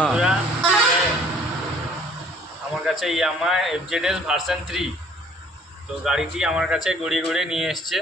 বন্ধুরা, আমার কাছে ইয়ামাহা FZS ভার্সন 3। তো গাড়িটি আমার কাছে গড়িয়ে গড়িয়ে নিয়ে এসছে।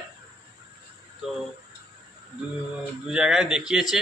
তো দু জায়গায় দেখিয়েছে,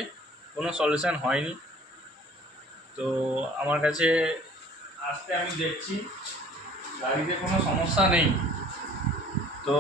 কোনো সলিউশন হয়নি। তো আমার কাছে আসতে আমি দেখছি গাড়িতে কোনো সমস্যা নেই। তো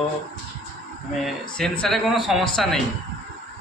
সেন্সারে কোনো সমস্যা নেই।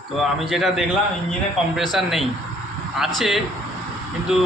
তো আমি যেটা দেখলাম, ইঞ্জিনে কম্প্রেসার নেই, আছে কিন্তু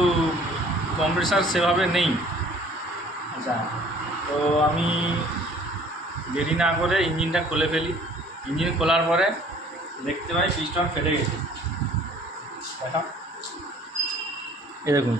কম্প্রেসার সেভাবে নেই। আচ্ছা, তো আমি দেরি না করে ইঞ্জিনটা খুলে ফেলি। ইঞ্জিন খোলার পরে দেখতে পাই পিস্টন ফেটে গেছে। দেখা, এই দেখুন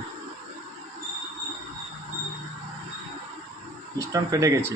পিস্টন ফেটে গেছে।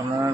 আপনার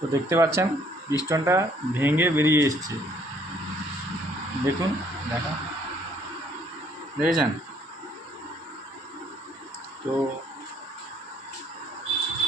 তো দেখতে পাচ্ছেন পিস্টনটা ভেঙে বেরিয়ে এসছে। দেখুন, দেখেছেন? তো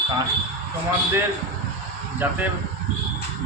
কাস্টমারদের যাতে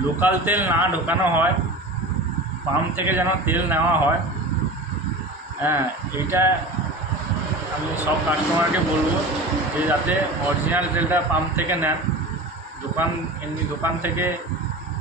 লোকাল তেল না ঢোকানো হয়, পাম্প থেকে যেন তেল নেওয়া হয়, হ্যাঁ, এইটা আমি সব কাস্টমারকে বলবো যে যাতে অরিজিনাল তেলটা পাম্প থেকে নেন। দোকান থেকে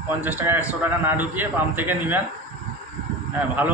50 টাকা 100 টাকা না ঢুকিয়ে পাম্প থেকে নেবেন। হ্যাঁ, ভালো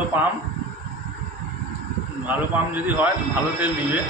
পাম্প যদি হয় ভালো তেল দিবে।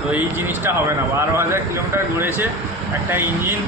তো এই জিনিসটা হবে না। 12,000 কিলোমিটার ঘুরেছে একটা ইঞ্জিন,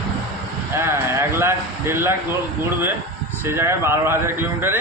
হ্যাঁ, 1 লাখ 1.5 লাখ ঘুরবে, সে জায়গায় 12,000 কিলোমিটারে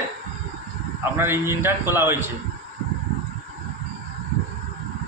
আপনার ইঞ্জিনটা খোলা হয়েছে।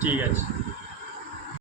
ঠিক আছে।